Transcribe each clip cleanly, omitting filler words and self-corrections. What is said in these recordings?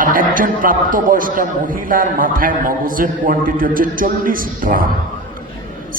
আর একজন প্রাপ্তবয়স্ক মহিলার মাথায় মগজের কোয়ান্টিটি হচ্ছে 40 গ্রাম।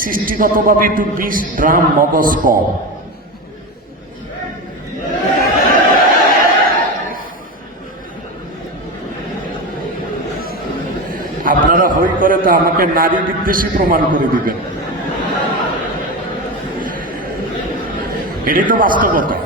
সৃষ্টিগতভাবে তো 20 গ্রাম মগজ কম। আপনারা হই করে তো আমাকে নারী বিদ্বেষী প্রমাণ করে দিবেন, এটাই তো বাস্তবতা।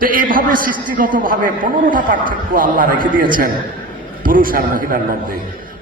তো এইভাবে সৃষ্টিগতভাবে 15টা পার্থক্য আল্লাহ রেখে দিয়েছেন পুরুষ আর মহিলার মধ্যে,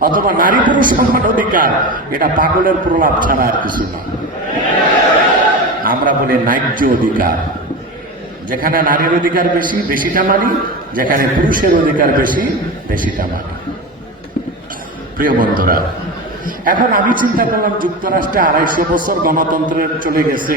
অথবা নারী পুরুষ সমান অধিকার, এটা পাগলের প্রলাপ ছাড়া আর কিছু না। আমরা বলি ন্যায্য অধিকার। যেখানে নারীর অধিকার বেশি, বেশিটা মানি, যেখানে পুরুষের অধিকার বেশি, বেশিটা মানি। প্রিয় বন্ধুরা, এখন আমি চিন্তা করলাম যুক্তরাষ্ট্রে 250 বছর গণতন্ত্রের চলে গেছে,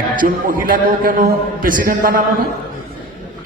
একজন মহিলাকেও কেন প্রেসিডেন্ট বানাবো না?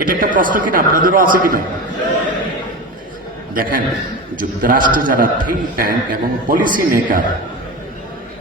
এটা একটা প্রশ্ন কিনা, আপনাদেরও আছে কিনা? দেখেন, যুক্তরাষ্ট্রে যারা থিঙ্ক ট্যাঙ্ক এবং পলিসি মেকার,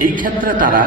এই ক্ষেত্রে তারা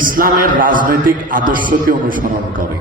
ইসলামের রাজনৈতিক আদর্শকে অনুসরণ করে।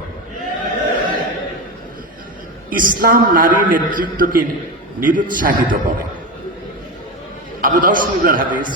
ইসলাম নারী নেতৃত্বকে নিরুৎসাহিত করে। আবু দাউদ শরীফের হাদিস,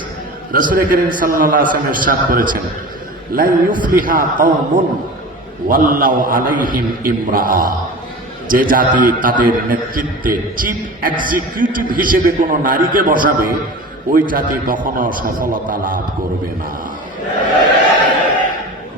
রাসূল করিম সাল্লাল্লাহু আলাইহি ওয়াসাল্লাম ইরশাদ করেছেন, লা ইউফলিহা কওমুন ওয়াল্লাউ আলাইহিম ইমরাআ। যে জাতি তাদের নেতৃত্বে চিফ এক্সিকিউটিভ হিসেবে কোন নারীকে বসাবে, ওই জাতি কখনো সফলতা লাভ করবে না।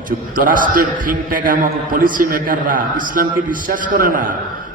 যুক্তরাষ্ট্রের থিঙ্ক ট্যাঙ্ক এবং পলিসি মেকাররা ইসলামকে বিশ্বাস করে না,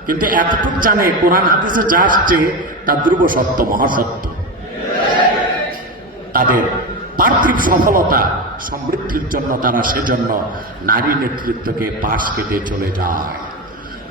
কিন্তু এতটুকু জানে কোরআন হাদিসে যা আসছে তা ধ্রুব সত্য, মহাসত্য। তাদের পার্থিব সফলতা সমৃদ্ধির জন্য তারা সেজন্য নারী নেতৃত্বকে পাশ কেটে চলে যায়।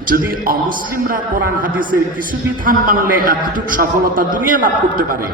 যদি অমুসলিমরা কোরআন হাদিসের কিছু বিধান মানলে এতটুকু সফলতা দুনিয়া লাভ করতে পারে,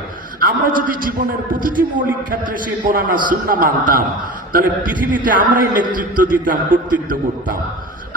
আমরা যদি জীবনের প্রতিটি মৌলিক ক্ষেত্রে সেই কোরআন আর সুন্নাহ মানতাম, তাহলে পৃথিবীতে আমরাই নেতৃত্ব দিতাম, কর্তৃত্ব করতাম,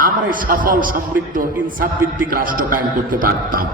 আমরাই সফল সমৃদ্ধ ইনসাফ ভিত্তিক রাষ্ট্র কায়েম করতে পারতাম,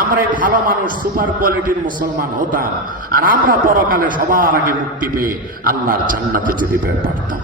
আমরাই ভালো মানুষ সুপার কোয়ালিটির মুসলমান হতাম, আর আমরা পরকালে সবার আগে মুক্তি পেয়ে আল্লাহর জান্নাতে যেতে পারতাম।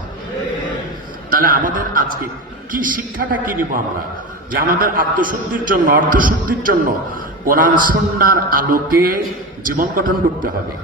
তাহলে আমাদের আজকে কি শিক্ষাটা কি নিব আমরা? যে আমাদের আত্মশুদ্ধির জন্য, অর্থশুদ্ধির জন্য কোরআন সুন্নাহর আলোকে জীবন গঠন করতে হবে।